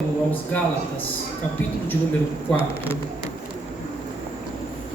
Aos Gálatas, capítulo de número 4.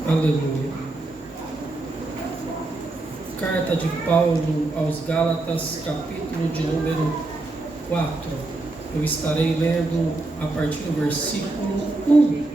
Aleluia. Carta de Paulo aos Gálatas, capítulo de número 4. Eu estarei lendo a partir do versículo 1.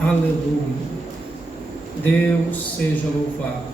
Aleluia. Deus seja louvado.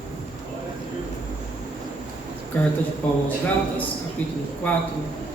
Carta de Paulo aos Gálatas, capítulo 4.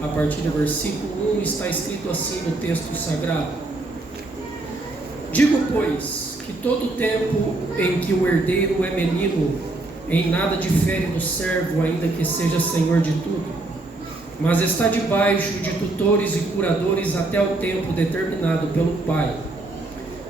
A partir do versículo 1 está escrito assim no texto sagrado: Digo, pois, que todo tempo em que o herdeiro é menino, em nada difere do servo, ainda que seja senhor de tudo, mas está debaixo de tutores e curadores até o tempo determinado pelo Pai.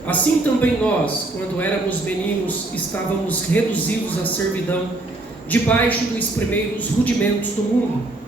Assim também nós, quando éramos meninos, estávamos reduzidos à servidão, debaixo dos primeiros rudimentos do mundo.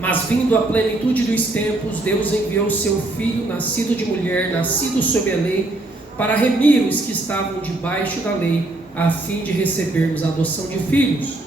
Mas vindo a plenitude dos tempos, Deus enviou seu Filho, nascido de mulher, nascido sob a lei, para remir os que estavam debaixo da lei, a fim de recebermos a adoção de filhos.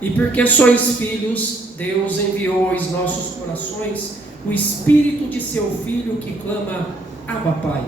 E porque sois filhos, Deus enviou aos nossos corações o Espírito de seu Filho, que clama: Abba, Pai.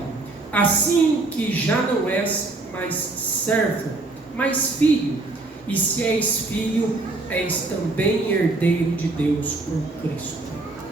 Assim que já não és mais servo, mas filho, e se és filho, és também herdeiro de Deus por Cristo.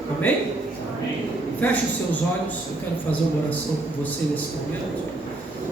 Amém? Amém. Feche os seus olhos, eu quero fazer uma oração com você nesse momento.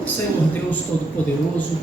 Senhor Deus Todo-Poderoso,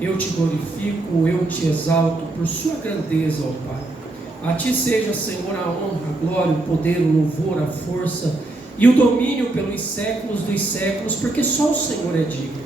eu te glorifico, eu te exalto por sua grandeza, ó Pai. A ti seja, Senhor, a honra, a glória, o poder, o louvor, a força e o domínio pelos séculos dos séculos, porque só o Senhor é digno.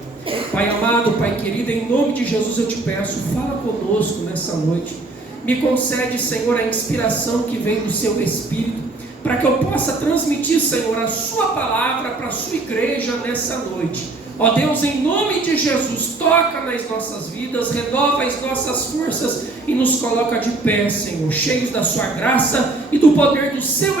Pai amado, Pai querido, em nome de Jesus eu te peço, fala conosco nessa noite. Me concede, Senhor, a inspiração que vem do seu Espírito, para que eu possa transmitir, Senhor, a sua palavra para a sua igreja nessa noite. Ó Deus, em nome de Jesus, toca nas nossas vidas, renova as nossas forças e nos coloca de pé, Senhor, cheios da sua graça e do poder do seu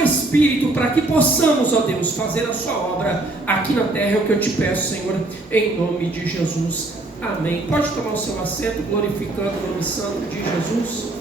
Espírito, para que possamos, ó Deus, fazer a sua obra aqui na terra. É o que eu te peço, Senhor, em nome de Jesus. Amém. Pode tomar o seu assento, glorificando o nome santo de Jesus.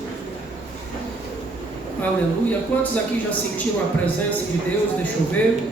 Aleluia. Quantos aqui já sentiram a presença de Deus? Deixa eu ver.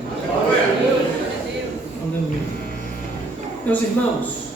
Aleluia. Meus irmãos,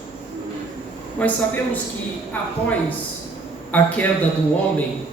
nós sabemos que após a queda do homem,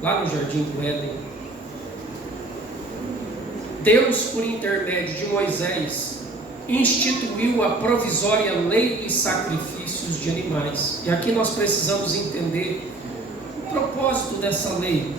lá no Jardim do Éden, Deus, por intermédio de Moisés, instituiu a provisória lei dos sacrifícios de animais. E aqui nós precisamos entender o propósito dessa lei.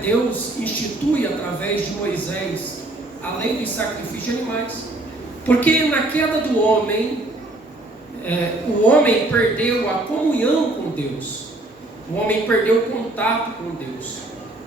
Deus institui através de Moisés a lei dos sacrifícios de animais, porque na queda do homem, o homem perdeu a comunhão com Deus, o homem perdeu o contato com Deus,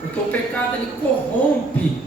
porque o pecado ele corrompe.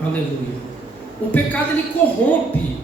Aleluia. O pecado ele corrompe,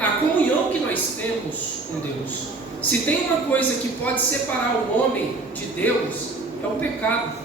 a comunhão que nós temos com Deus. Se tem uma coisa que pode separar o homem de Deus, é o pecado.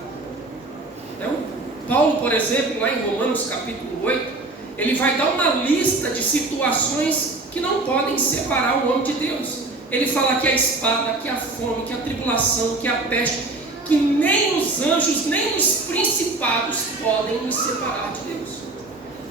Paulo, por exemplo, lá em Romanos capítulo 8, ele vai dar uma lista de situações que não podem separar o homem de Deus. Ele fala que a espada, que a fome, que a tribulação, que a peste, que nem os anjos, nem os principados podem nos separar de Deus.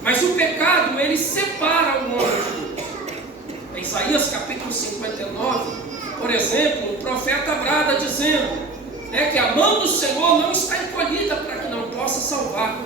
Mas o pecado, ele separa o homem de Deus. Em Isaías capítulo 59, por exemplo, o profeta brada dizendo que a mão do Senhor não está encolhida para que não possa salvar,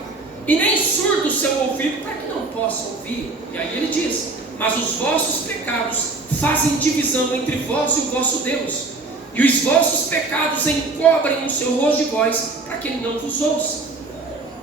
e nem surdo o seu ouvido para que não possa ouvir. E aí ele diz: mas os vossos pecados fazem divisão entre vós e o vosso Deus, e os vossos pecados encobrem o seu rosto de vós, para que ele não vos ouça.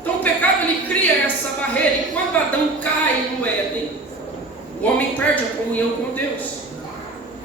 Então o pecado ele cria essa barreira, e quando Adão cai no Éden, o homem perde a comunhão com Deus.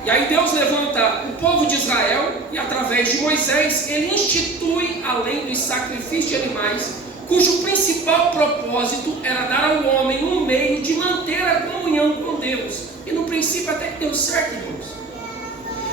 E aí Deus levanta o povo de Israel, e através de Moisés ele institui a lei dos sacrifícios de animais, cujo principal propósito era dar ao homem um meio de manter a comunhão com Deus. E no princípio até que deu certo, irmãos.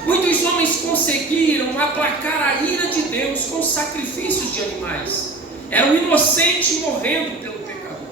Muitos homens conseguiram aplacar a ira de Deus com sacrifícios de animais. Era um inocente morrendo pelo pecador.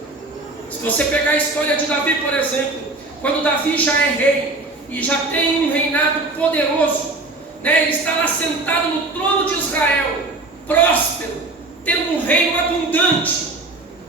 Se você pegar a história de Davi, por exemplo, quando Davi já é rei, já tem um reinado poderoso, né? Ele está lá sentado no trono de Israel, próspero, tendo um reino abundante,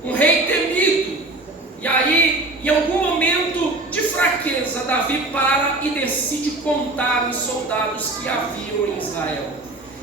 um rei temido. E aí, em algum momento de fraqueza, Davi para e decide contar os soldados que haviam em Israel.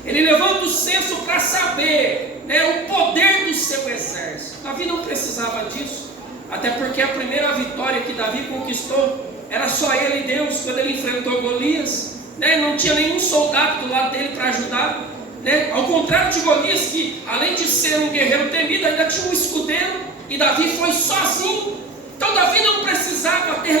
Ele levanta o censo para saber, né, o poder do seu exército. Davi não precisava disso, até porque a primeira vitória que Davi conquistou era só ele e Deus, quando ele enfrentou Golias, né? Não tinha nenhum soldado do lado dele para ajudar, né? Ao contrário de Golias, que além de ser um guerreiro temido, ainda tinha um escudeiro, e Davi foi sozinho. Então Davi não precisava ter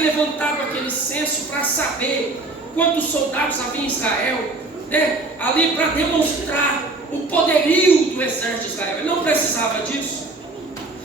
levantado aquele censo para saber quantos soldados havia em Israel, né? Ali para demonstrar o poderio do exército de Israel. Ele não precisava disso.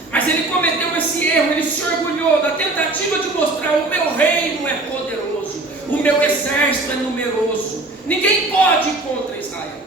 Mas ele cometeu esse erro, ele se orgulhou da tentativa de mostrar: o meu reino é poderoso, o meu exército é numeroso, ninguém pode ir contra Israel.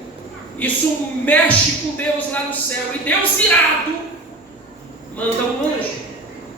Isso mexe com Deus lá no céu, e Deus, irado, manda um anjo,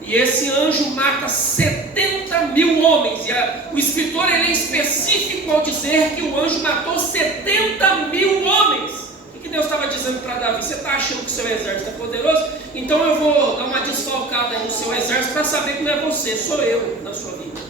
e esse anjo mata 70 mil homens. E o escritor ele é específico ao dizer que o anjo matou 70 mil homens. O que Deus estava dizendo para Davi? Você está achando que o seu exército é poderoso? Então eu vou dar uma desfalcada aí no seu exército para saber que não é você, sou eu na sua vida.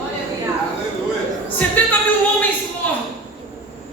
Aleluia. 70 mil homens morrem.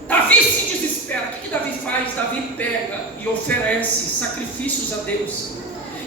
Davi se desespera. O que Davi faz? Davi pega e oferece sacrifícios a Deus.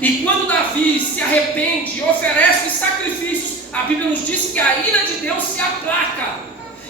E quando Davi se arrepende e oferece sacrifícios, a Bíblia nos diz que a ira de Deus se aplaca,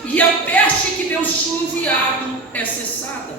e a peste que Deus tinha enviado é cessada.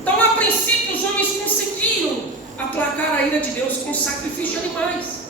Então, a princípio, os homens conseguiam aplacar a ira de Deus com sacrifício de animais.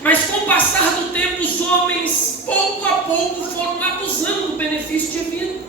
Mas com o passar do tempo, os homens, pouco a pouco, foram abusando do benefício divino.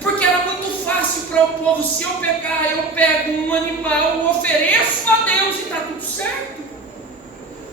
Porque era muito fácil para o povo: se eu pecar, eu pego um animal, ofereço a Deus e está tudo certo.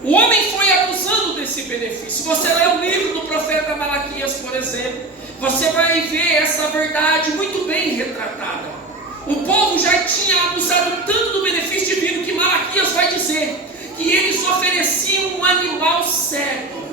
O homem foi abusando desse benefício. Você lê o livro do profeta Malaquias, por exemplo, você vai ver essa verdade muito bem retratada. O povo já tinha abusado tanto do benefício divino que Malaquias vai dizer que eles ofereciam um animal cego.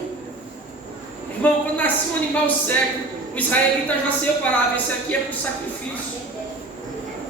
Irmão, quando nascia um animal cego, o israelita já separava: esse aqui é para o sacrifício,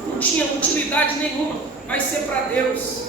não tinha utilidade nenhuma, vai ser para Deus.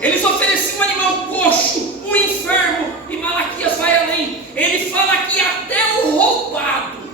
Eles ofereciam um animal coxo, o enfermo, e Malaquias vai além, ele fala que até o roubado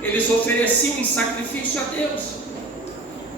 eles ofereciam em sacrifício a Deus.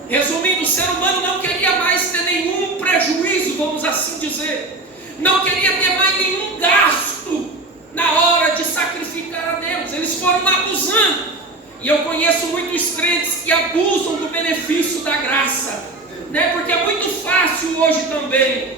Resumindo, o ser humano não queria mais ter nenhum prejuízo, vamos assim dizer, não queria ter mais nenhum gasto na hora de sacrificar a Deus. Eles foram abusando, e eu conheço muitos crentes que abusam do benefício da graça, né? Porque é muito fácil hoje também: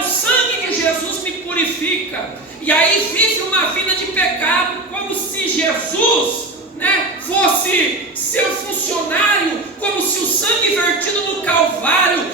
o sangue de Jesus me purifica, e aí vive uma vida de pecado, como se Jesus, né, fosse seu funcionário, como se o sangue vertido no Calvário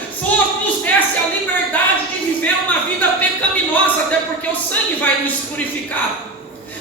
nos desse a liberdade de viver uma vida pecaminosa, até porque o sangue vai nos purificar.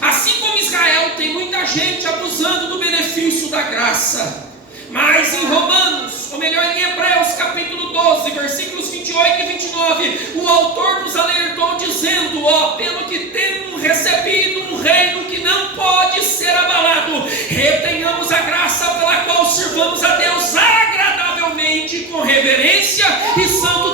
Assim como Israel, tem muita gente abusando do benefício da graça. Mas em Romanos, ou melhor, em Hebreus capítulo 12, versículos 28 e 29, o autor nos alertou dizendo: pelo que tendo recebido um reino que não pode ser abalado, retenhamos a graça pela qual sirvamos a Deus agradavelmente, com reverência e santo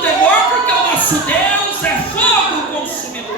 temor, porque o nosso Deus é fogo consumidor.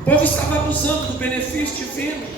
O povo estava abusando do benefício divino.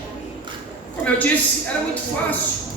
Como eu disse, era muito fácil.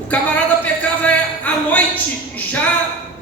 O camarada pecava à noite, já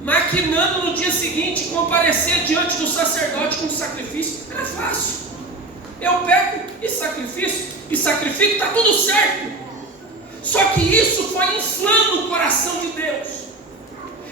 maquinando no dia seguinte comparecer diante do sacerdote com sacrifício. Era fácil. Eu peco e sacrifico, está tudo certo. Só que isso foi inflando o coração de Deus.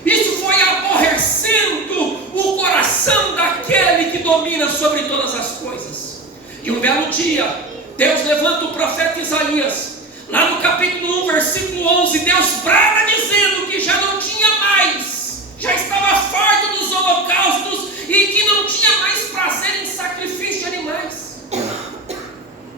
Isso foi aborrecendo o coração daquele que domina sobre todas as coisas. E um belo dia, Deus levanta o profeta Isaías. Lá no capítulo 1, versículo 11, Deus brada dizendo que já não tinha mais, já estava farto dos holocaustos e que não tinha mais prazer em sacrifício de animais.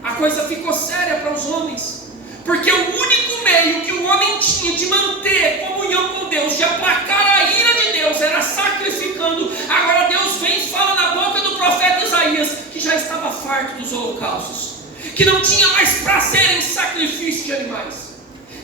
A coisa ficou séria para os homens, porque o único meio que o homem tinha de manter comunhão com Deus, de aplacar a ira de Deus, era sacrificando. Agora Deus vem e fala na boca do profeta Isaías que já estava farto dos holocaustos, que não tinha mais prazer em sacrifício de animais.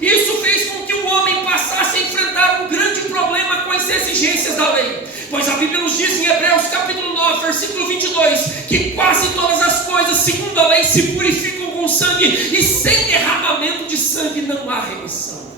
Isso fez com que o homem passasse a enfrentar um grande problema com as exigências da lei. Pois a Bíblia nos diz em Hebreus capítulo 9, versículo 22, que quase todas as coisas, segundo a lei, se purificam com sangue, e sem derramamento de sangue não há remissão.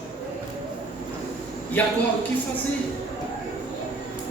E agora o que fazer?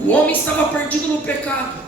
O homem estava perdido no pecado.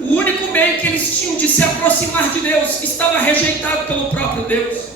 O único meio que eles tinham de se aproximar de Deus estava rejeitado pelo próprio Deus.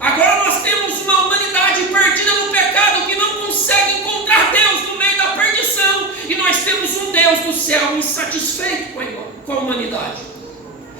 Agora nós temos uma humanidade perdida no pecado que não consegue encontrar Deus no meio da perdição. E nós temos um Deus do céu insatisfeito com a humanidade.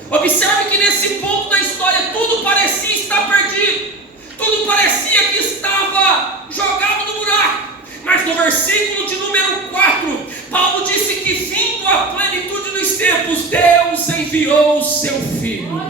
Observe que nesse ponto da história tudo parecia estar perdido. Tudo parecia que estava jogado no buraco. Mas no versículo de número 4, Paulo disse que vindo a plenitude dos tempos, Deus enviou o seu Filho.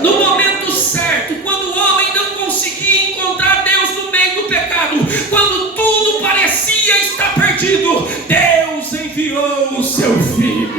No momento certo, quando o homem não conseguia encontrar Deus no meio do pecado, quando tudo parecia estar perdido, Deus enviou o seu Filho.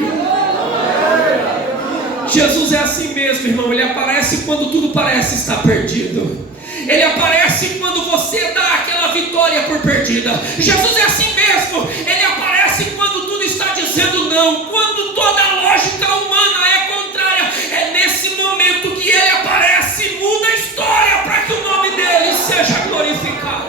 Jesus é assim mesmo, irmão. Ele aparece quando tudo parece estar perdido. Ele aparece quando você dá aquela vitória por perdida. Jesus é assim mesmo. Ele aparece quando tudo está dizendo não, quando toda a lógica humana é contrária. É nesse momento que ele aparece e muda a história para que o nome dele seja glorificado.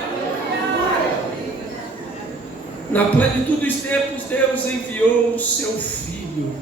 Na plenitude dos tempos, Deus enviou o seu Filho.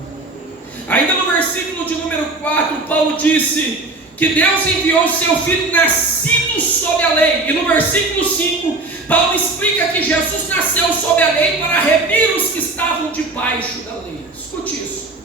Ainda no versículo de número 4, Paulo disse que Deus enviou o seu Filho nascido sob a lei. E no versículo 5, Paulo explica que Jesus nasceu sob a lei para remir os que estavam debaixo da lei. Escute isso.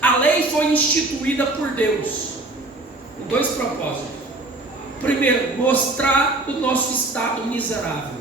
A lei foi instituída por Deus com dois propósitos. Primeiro, mostrar o nosso estado miserável.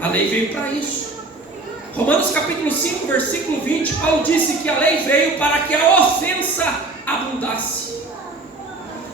A lei veio para isso. Romanos capítulo 5, versículo 20, Paulo disse que a lei veio para que a ofensa abundasse.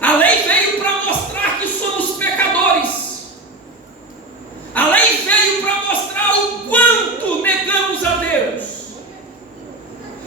A lei veio para mostrar que somos pecadores. A lei veio para mostrar o quanto negamos a Deus.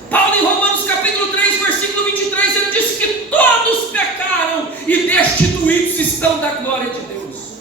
Paulo em Romanos capítulo 3, versículo 23, ele diz que todos pecaram e destituídos estão da glória de Deus.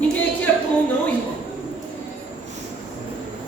Ninguém aqui é bom não, irmão.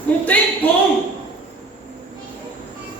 Não tem bom.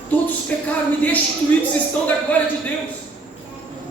Todos pecaram e destituídos estão da glória de Deus.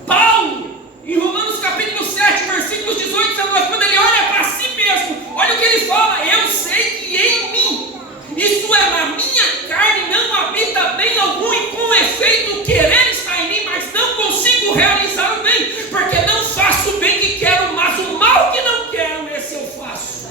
Paulo, em Romanos capítulo 7, versículos 18, quando ele olha para si mesmo, olha o que ele fala: eu sei que em mim, isto é, na minha carne, não habita bem algum, e com efeito o querer está em mim, mas não consigo realizar o bem, porque não faço o bem que quero, mas o mal que não quero, esse eu faço.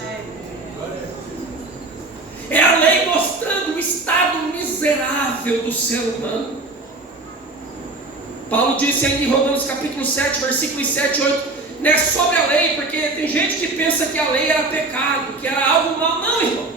É a lei mostrando o estado miserável do ser humano. Paulo disse ainda em Romanos capítulo 7, versículos 7 e 8, não é sobre a lei, porque tem gente que pensa que a lei era pecado, que era algo mal. Não, irmão.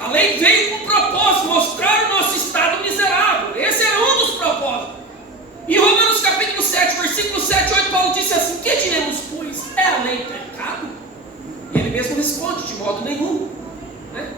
A lei veio com um propósito, mostrar o nosso estado miserável. Esse era um dos propósitos. Em Romanos capítulo 7, versículos 7 e 8, Paulo disse assim: que diremos, pois? É a lei pecado? E ele mesmo responde: de modo nenhum, né?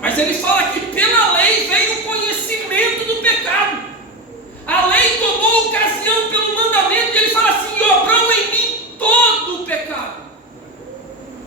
Mas ele fala que pela lei veio o conhecimento do pecado. A lei tomou ocasião pelo mandamento, e ele fala assim: e obrou em mim todo o pecado.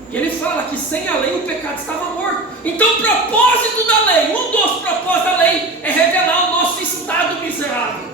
E ele fala que sem a lei o pecado estava morto. Então o propósito da lei, um dos propósitos da lei, é revelar o nosso estado miserável.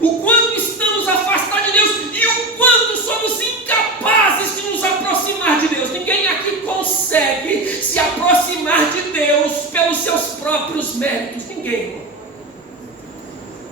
O quanto estamos afastados de Deus e o quanto somos incapazes de nos aproximar de Deus. Ninguém aqui consegue se aproximar de Deus pelos seus próprios méritos. Ninguém, irmão.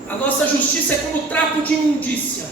A nossa justiça é como trapo de imundícia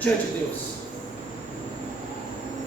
diante de Deus.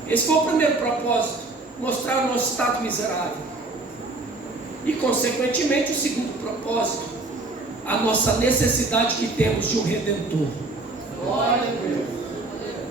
Esse foi o primeiro propósito, mostrar o nosso estado miserável. E consequentemente o segundo propósito, a nossa necessidade que temos de um Redentor. Glória a Deus.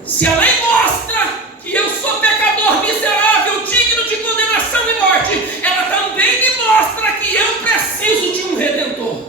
Se a lei mostra que eu sou pecador, miserável, digno de condenação e morte, ela também me mostra que eu preciso de um Redentor.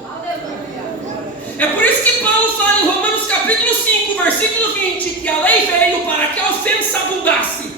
É por isso que Paulo fala em Romanos capítulo 5, versículo 20, que a lei veio para que a ofensa abundasse.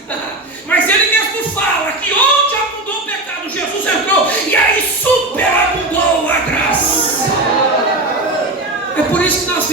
Mas ele mesmo fala que onde abundou o pecado, Jesus entrou, e aí superabundou a graça. É por isso que nós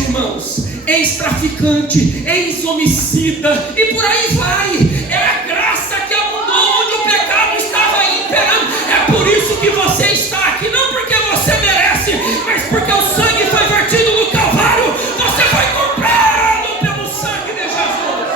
ladrões, irmãos, ex-traficante, ex-homicida, e por aí vai. É a graça que abundou onde o pecado estava imperando. É por isso que você está aqui, não porque você merece, mas porque o sangue foi vertido no Calvário. Você foi comprado pelo sangue de Jesus.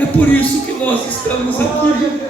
É por isso que nós estamos aqui.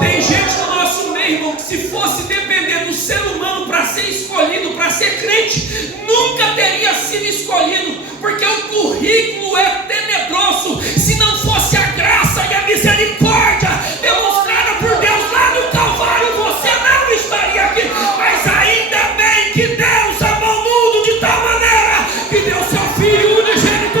Tem gente no nosso meio, irmão, que se fosse depender do ser humano para ser escolhido, para ser crente, nunca teria sido escolhido, porque o currículo é tenebroso. Se não fosse a graça e a misericórdia demonstrada por Deus lá no Calvário, você não estaria aqui. Mas ainda bem que Deus amou o mundo de tal maneira que deu seu Filho unigênito,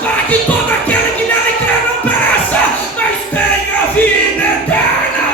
para que todo aquele que nele crê não pereça, mas tenha vida eterna.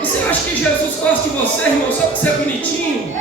Você acha que Jesus gosta de você, irmão, só porque você é bonitinho?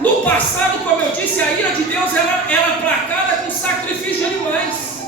No passado, como eu disse, a ira de Deus era aplacada com sacrifício de animais.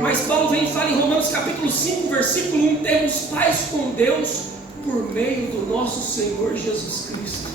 Mas Paulo vem e fala em Romanos capítulo 5, versículo 1: temos paz com Deus por meio do nosso Senhor Jesus Cristo.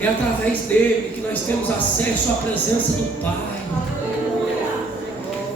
É através dele que nós temos acesso à presença do Pai.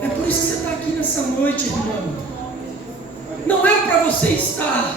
É por isso que você está aqui nessa noite, irmão. Não era para você estar.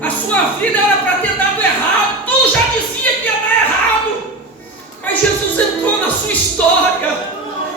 A sua vida era para ter dado errado. Tu já dizia que ia dar errado. Mas Jesus entrou na sua história,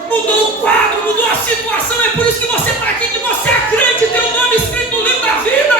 mudou o quadro, mudou a situação. É por isso que você está aqui, que você é crente, tem o nome escrito no livro da vida.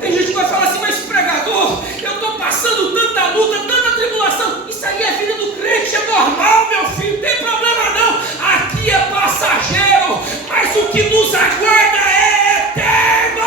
Tem gente que vai falar assim: mas pregador, eu estou passando tanta luta, tanta tribulação. Isso aí é vida do crente, é normal, meu filho, não tem problema não. Aqui é passageiro, mas o que nos aguarda é eterno.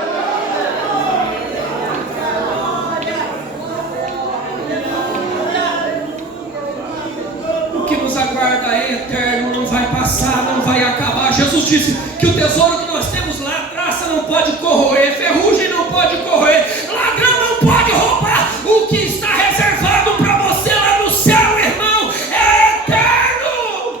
O que nos aguarda é eterno, não vai passar, não vai acabar. Jesus disse que o tesouro que nós temos lá, traça não pode corroer, ferrugem não pode corroer, ladrão não pode roubar. O que está reservado para você lá no céu, irmão, é eterno.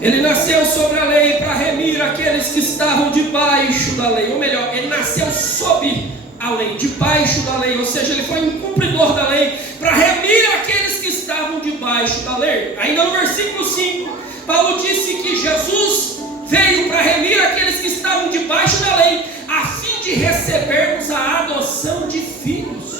Ele nasceu sobre a lei para remir aqueles que estavam debaixo da lei. Ou melhor, ele nasceu sob a lei, debaixo da lei. Ou seja, ele foi um cumpridor da lei para remir aqueles que estavam debaixo da lei. Ainda no versículo 5, Paulo disse que Jesus veio para remir aqueles que estavam debaixo da lei, a fim de recebermos a adoção de filhos.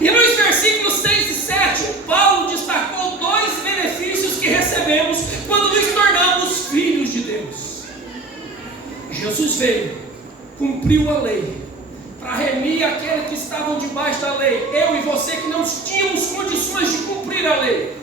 E nos versículos 6 e 7, Paulo destacou dois benefícios que recebemos quando nos tornamos filhos de Deus. Jesus veio, cumpriu a lei, para remir aqueles que estavam debaixo da lei. Eu e você que não tínhamos condições de cumprir a lei.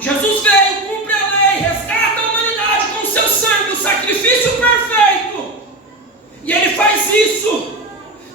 Jesus veio, cumpre a lei, resgata a humanidade com o seu sangue, o sacrifício perfeito. E ele faz isso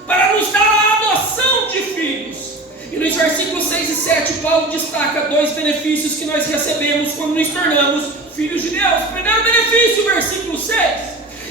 para nos dar a adoção de filhos. E nos versículos 6 e 7, Paulo destaca dois benefícios que nós recebemos quando nos tornamos filhos de Deus. Primeiro benefício, versículo 6: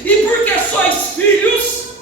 e porque sois filhos,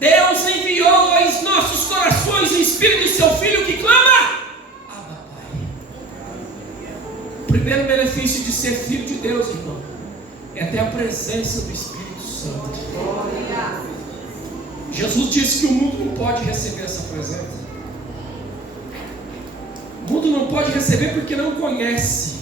Deus enviou aos nossos corações o Espírito de seu Filho que clama: Abba, Pai. O primeiro benefício de ser filho de Deus, irmão, é ter a presença do Espírito Santo. Jesus disse que o mundo não pode receber essa presença. O mundo não pode receber porque não conhece.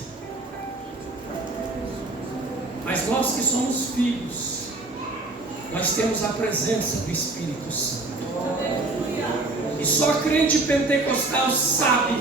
Mas nós que somos filhos, nós temos a presença do Espírito Santo. E só crente pentecostal sabe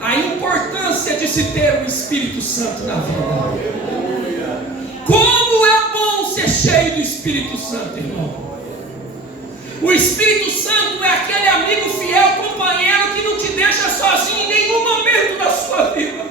a importância de se ter o Espírito Santo na vida. Como é bom ser cheio do Espírito Santo, irmão. O Espírito Santo é aquele amigo fiel, companheiro, que não te deixa sozinho em nenhum momento da sua vida.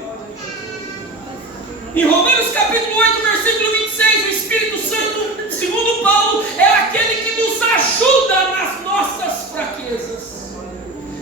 Em Romanos capítulo 8, versículo 26, o Espírito Santo, segundo Paulo, é aquele que nos ajuda nas nossas fraquezas.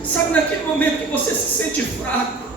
Sabe, naquele momento que você se sente fraco,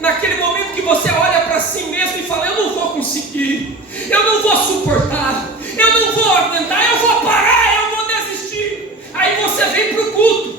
naquele momento que você olha para si mesmo e fala: eu não vou conseguir, eu não vou suportar, eu não vou aguentar, eu vou parar, eu vou desistir. Aí você vem para o culto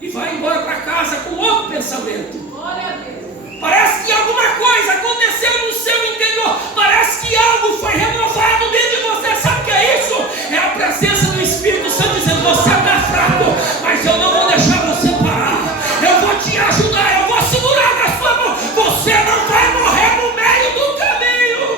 e vai embora para casa com outro pensamento. Glória a Deus. Parece que alguma coisa aconteceu no seu interior, parece que algo foi renovado dentro de você. Sabe o que é isso? É a presença do Espírito Santo dizendo: você está fraco, mas eu não vou deixar você parar, eu vou te ajudar, eu vou segurar na sua mão, você não vai morrer no meio do caminho.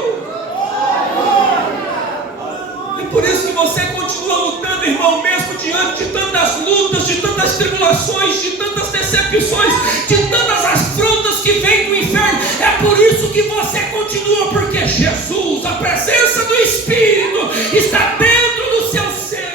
É por isso que você continua lutando, irmão, mesmo diante de tantas lutas, de tantas tribulações, de tantas decepções, de tantas afrontas que vêm do inferno. É por isso que você continua, porque Jesus, a presença do Espírito, está dentro do seu ser.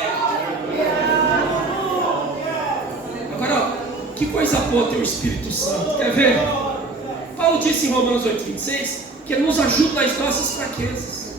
Agora, que coisa boa ter o Espírito Santo, quer ver? Paulo disse em Romanos 8:26 que Ele nos ajuda nas nossas fraquezas.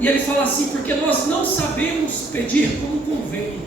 E ele fala assim: porque nós não sabemos pedir como convém.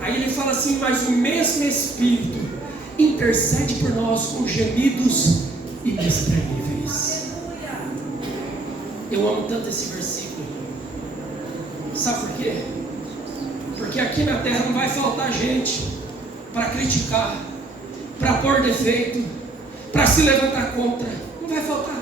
Aí ele fala assim: mas o mesmo Espírito intercede por nós com gemidos inexprimíveis. Eu amo tanto esse versículo. Sabe por quê? Porque aqui na terra não vai faltar gente para criticar, para pôr defeito, para se levantar contra. Não vai faltar.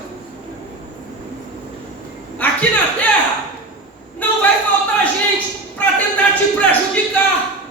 Aqui na terra não vai faltar gente para tentar te prejudicar,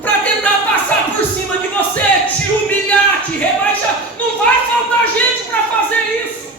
para tentar passar por cima de você, te humilhar, te rebaixar. Não vai faltar gente para fazer isso.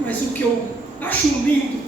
Mas o que eu acho lindo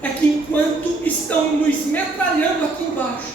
é que enquanto estão nos metralhando aqui embaixo,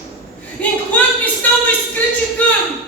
enquanto estão nos criticando,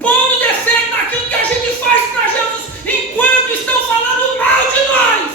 pondo defeito naquilo que a gente faz para Jesus, enquanto estão falando mal de nós,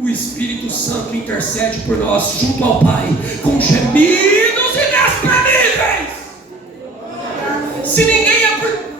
o Espírito Santo intercede por nós junto ao Pai com gemidos inexprimíveis. Se ninguém é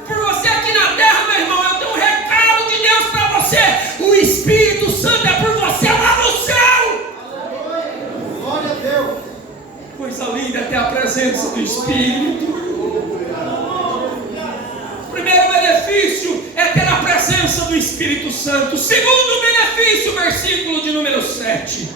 por você aqui na terra, meu irmão, eu tenho um recado de Deus para você: o Espírito Santo é por você lá no céu. Glória a Deus. Coisa linda é ter a presença do Espírito. Primeiro benefício é ter a presença do Espírito Santo. Segundo benefício, versículo de número 7.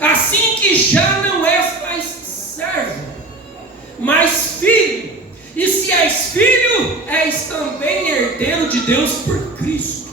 Assim que já não és mais servo, mas filho, e se és filho, és também herdeiro de Deus por Cristo.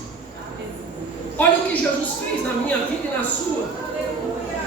Olha o que Jesus fez na minha vida e na sua.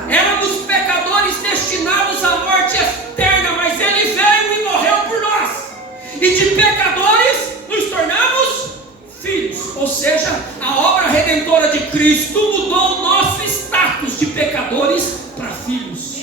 Éramos pecadores destinados à morte eterna, mas Ele veio e morreu por nós. E de pecadores nos tornamos filhos. Ou seja, a obra redentora de Cristo mudou o nosso status de pecadores para filhos.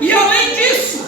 E além disso,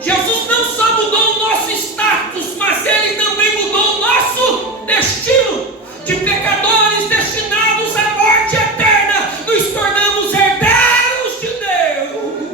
Jesus não só mudou o nosso status, mas Ele também mudou o nosso destino. De pecadores destinados à morte eterna, nos tornamos herdeiros de Deus.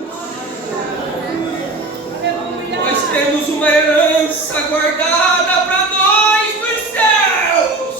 Nós temos uma herança guardada para nós nos céus.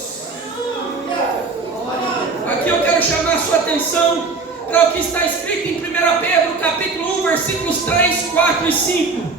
Aqui eu quero chamar a sua atenção para o que está escrito em 1 Pedro capítulo 1, versículos 3, 4 e 5.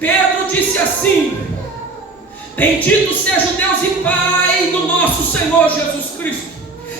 Pedro disse assim: bendito seja o Deus e Pai do nosso Senhor Jesus Cristo,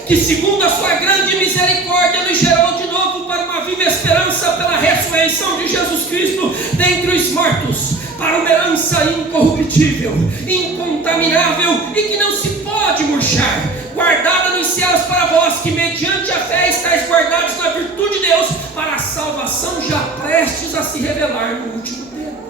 que segundo a sua grande misericórdia nos gerou de novo para uma viva esperança pela ressurreição de Jesus Cristo dentre os mortos, para uma herança incorruptível, incontaminável e que não se pode murchar, guardada nos céus para vós, que mediante a fé estáis guardados na virtude de Deus, para a salvação já prestes a se revelar no último tempo.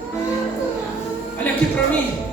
Olha aqui para mim.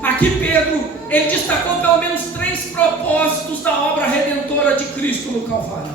Aqui Pedro, ele destacou pelo menos 3 propósitos da obra redentora de Cristo no Calvário.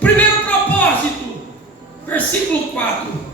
Primeiro propósito, versículo 4.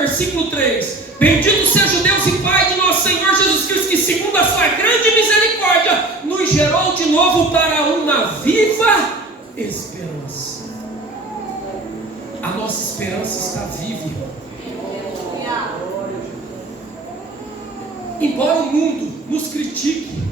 Versículo 3: bendito seja o Deus e Pai de nosso Senhor Jesus Cristo, que segundo a sua grande misericórdia nos gerou de novo para uma viva esperança. A nossa esperança está viva. Embora o mundo nos critique,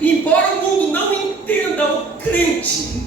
embora o mundo não entenda o crente,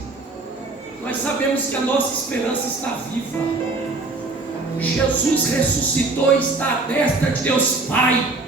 nós sabemos que a nossa esperança está viva. Jesus ressuscitou e está à destra de Deus Pai.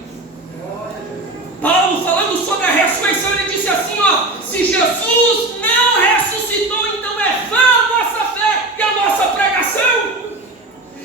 Paulo, falando sobre a ressurreição, ele disse assim, se Jesus não ressuscitou, então é vã a nossa fé e a nossa pregação.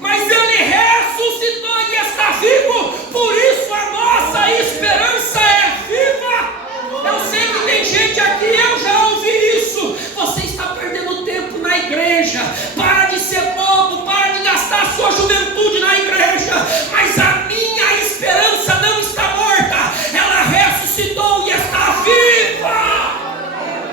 Mas ele ressuscitou e está vivo, por isso a nossa esperança é viva. Eu sei que tem gente aqui, eu já ouvi isso. Você está perdendo tempo na igreja. Para de ser bobo, para de gastar sua juventude na igreja. Mas a minha esperança não está morta, ela ressuscitou e está viva.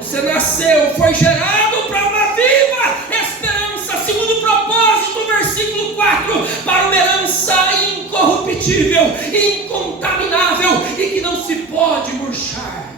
Você nasceu, foi gerado para uma viva esperança, segundo o propósito, versículo 4, para uma herança incorruptível, incontaminável e que não se pode murchar.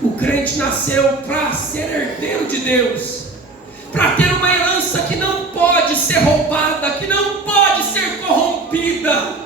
O crente nasceu para ser herdeiro de Deus, para ter uma herança que não pode ser roubada, que não pode ser corrompida.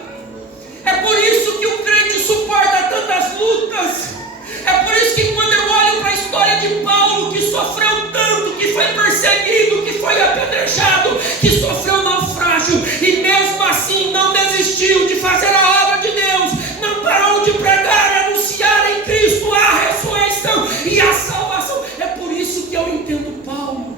É por isso que o crente suporta tantas lutas. É por isso que quando eu olho para a história de Paulo, que sofreu tanto, que foi perseguido, que foi apedrejado, que sofreu naufrágio, e mesmo assim não desistiu de fazer a obra de Deus, não parou de pregar e anunciar em Cristo a ressurreição e a salvação. É por isso que eu entendo Paulo.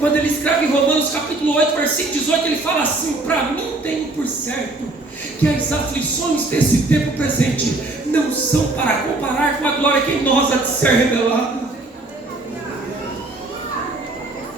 Quando ele escreve em Romanos capítulo 8, versículo 18, ele fala assim: para mim tenho por certo que as aflições desse tempo presente não são para comparar com a glória que em nós há de ser revelada.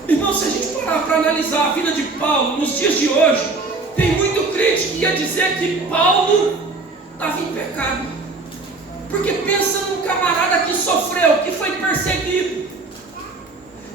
Irmão, se a gente parar para analisar a vida de Paulo nos dias de hoje, tem muito crente que ia dizer que Paulo estava em pecado, porque pensa num camarada que sofreu, que foi perseguido,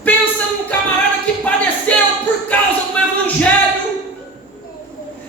pensa num camarada que padeceu por causa do evangelho,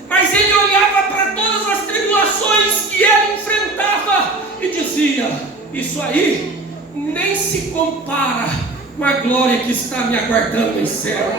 mas ele olhava para todas as tribulações que ele enfrentava e dizia: isso aí nem se compara com a glória que está me aguardando em céus.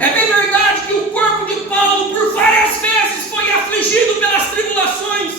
É bem verdade que o corpo de Paulo por várias vezes foi afligido pelas tribulações.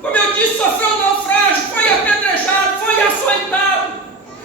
Como eu disse, sofreu naufrágio, foi apedrejado, foi açoitado.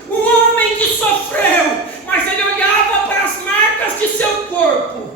Um homem que sofreu, mas ele olhava para as marcas de seu corpo.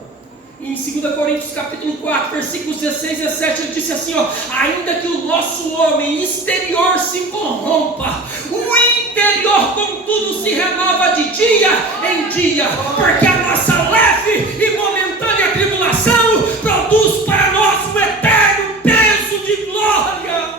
Em 2 Coríntios capítulo 4, versículos 16 e 17, ele disse assim: ainda que o nosso homem exterior se corrompa, o interior contudo se renova de dia em dia, porque a nossa leve e momentânea tribulação produz para nós um eterno peso de glória.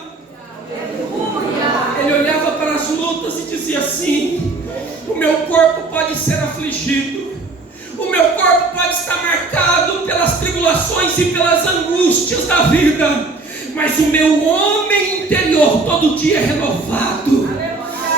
Ele olhava para as lutas e dizia assim: o meu corpo pode ser afligido, o meu corpo pode estar marcado pelas tribulações e pelas angústias da vida, mas o meu homem interior todo dia é renovado.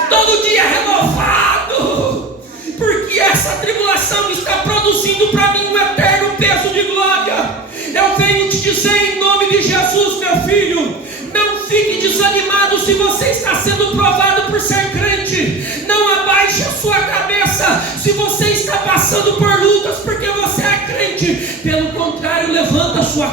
Todo dia é renovado, porque essa tribulação está produzindo para mim um eterno peso de glória. Eu venho te dizer em nome de Jesus, meu filho, não fique desanimado se você está sendo provado por ser crente. Não abaixe a sua cabeça se você está passando por lutas porque você é crente. Pelo contrário, levanta a sua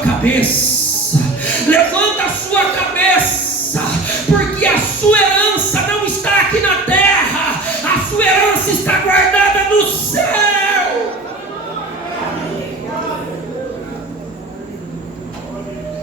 cabeça. Levanta a sua cabeça, porque a sua herança não está aqui na terra. A sua herança está guardada no céu.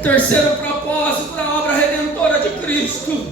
Terceiro propósito da obra redentora de Cristo.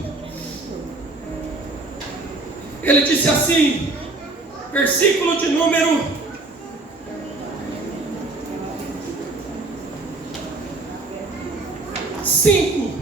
Ele disse assim, versículo de número 5: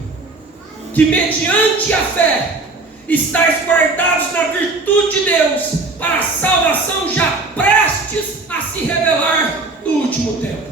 que mediante a fé estáis guardados na virtude de Deus, para a salvação já prestes a se revelar no último tempo.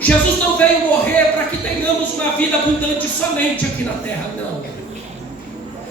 Jesus não veio morrer para que tenhamos uma vida abundante somente aqui na terra, não.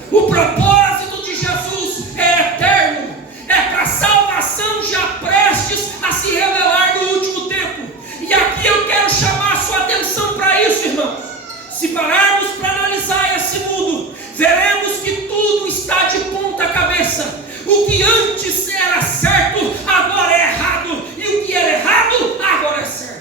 O propósito de Jesus é eterno, é para a salvação já prestes a se revelar no último tempo. E aqui eu quero chamar a sua atenção para isso, irmãos. Se pararmos para analisar esse mundo, veremos que tudo está de ponta cabeça. O que antes era certo, agora é errado, e o que era errado, agora é certo.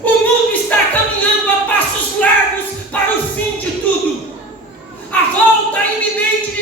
O mundo está caminhando a passos largos para o fim de tudo. A volta iminente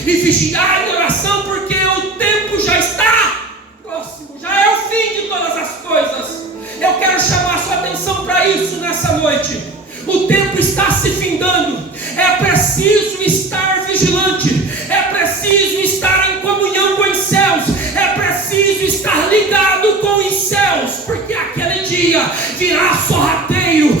e vigiai em oração, porque o tempo já está próximo, já é o fim de todas as coisas. Eu quero chamar sua atenção para isso nessa noite. O tempo está se findando, é preciso estar vigilante, é preciso estar em comunhão com os céus, é preciso estar ligado com os céus, porque aquele dia virá sorrateio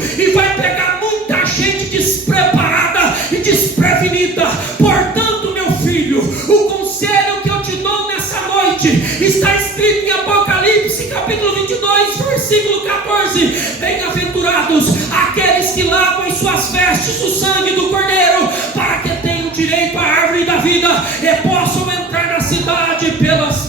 e vai pegar muita gente despreparada e desprevenida. Portanto, meu filho, o conselho que eu te dou nessa noite está escrito em Apocalipse capítulo 22, versículo 14: bem-aventurados aqueles que lavam em suas vestes o sangue do Cordeiro, para que tenham direito à árvore da vida e possam entrar na cidade pelas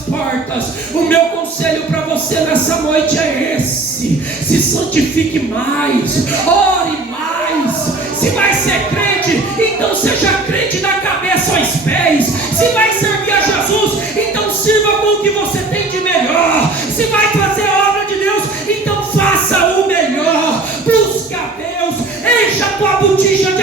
portas. O meu conselho para você nessa noite é esse: se santifique mais, ore mais. Se vai ser crente, então seja crente da cabeça aos pés. Se vai servir a Jesus, então sirva com o que você tem de melhor. Se vai fazer a obra de Deus, então faça o melhor. Busque a Deus, encha a tua botija de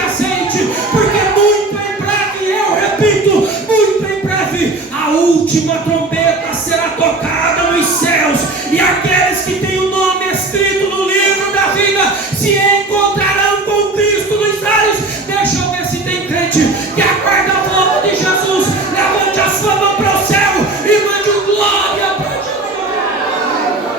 azeite, porque muito em breve, eu repito, muito em breve, a última trombeta será tocada nos céus, e aqueles que têm o nome escrito no livro da vida se encontrarão com Cristo nos ares. Deixa eu ver se tem crente que aguarda a volta de Jesus. Levante a sua mão para o céu e mande um glória para Jesus.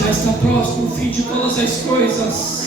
Já está próximo o fim de todas as coisas.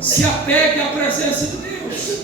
Se apegue à presença de Deus,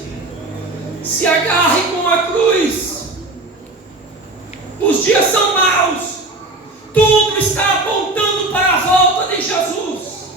se agarre com a cruz. Os dias são maus, tudo está apontando para a volta de Jesus.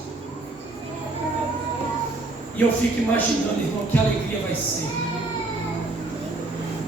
E eu fico imaginando, irmão, que alegria vai ser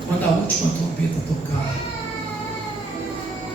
quando a última trombeta tocar.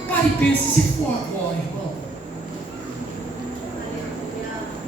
Pare e pense, se for agora, irmão.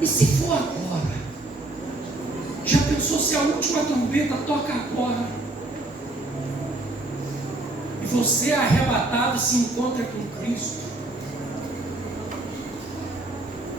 E se for agora? Já pensou se a última trombeta toca agora? E você arrebatado se encontra com Cristo?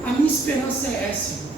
A minha esperança é essa, irmão.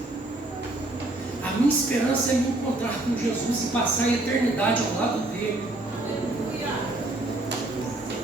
A minha esperança é me encontrar com Jesus e passar a eternidade ao lado dele.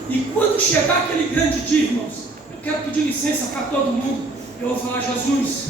E quando chegar aquele grande dia, irmãos, eu quero pedir licença para todo mundo. Eu vou falar: Jesus,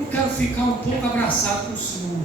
eu quero ficar um pouco abraçado com o Senhor.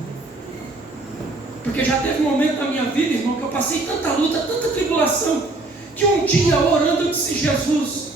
Porque já teve um momento na minha vida, irmão, que eu passei tanta luta, tanta tribulação, que um dia orando eu disse: Jesus,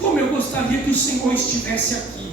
como eu gostaria que o Senhor estivesse aqui.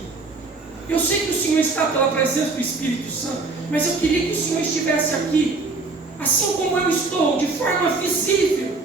Eu sei que o Senhor está pela presença do Espírito Santo, mas eu queria que o Senhor estivesse aqui, assim como eu estou, de forma visível.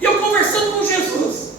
E eu conversando com Jesus,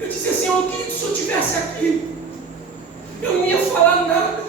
eu disse: Senhor, eu queria que o Senhor estivesse aqui. Eu não ia falar nada,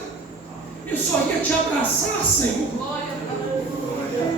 eu só ia te abraçar, Senhor.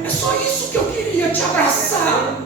É só isso que eu queria, te abraçar,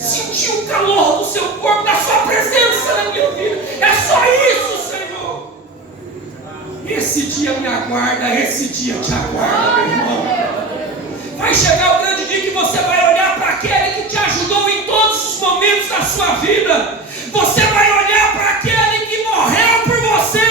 sentir o calor do seu corpo, da sua presença na minha vida. É só isso, Senhor. Esse dia me aguarda, esse dia te aguarda, meu irmão. Vai chegar o grande dia que você vai olhar para aquele que te ajudou em todos os momentos da sua vida. Você vai olhar para aquele que morreu por você.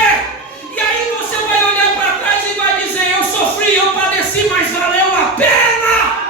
E aí você vai olhar para trás e vai dizer: eu sofri, eu padeci, mas valeu a pena.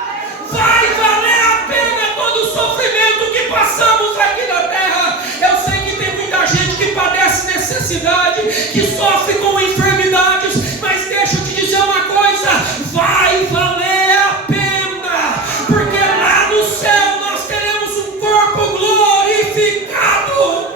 Vai valer a pena todo o sofrimento que passamos aqui na terra. Eu sei que tem muita gente que padece necessidade, que sofre com enfermidades, mas deixa eu te dizer uma coisa: vai valer a pena, porque lá no céu nós teremos um corpo glorificado.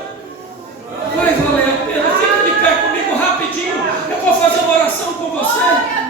Vai valer a pena. Fica de pé comigo rapidinho, eu vou fazer uma oração com você.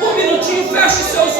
Um minutinho, feche seus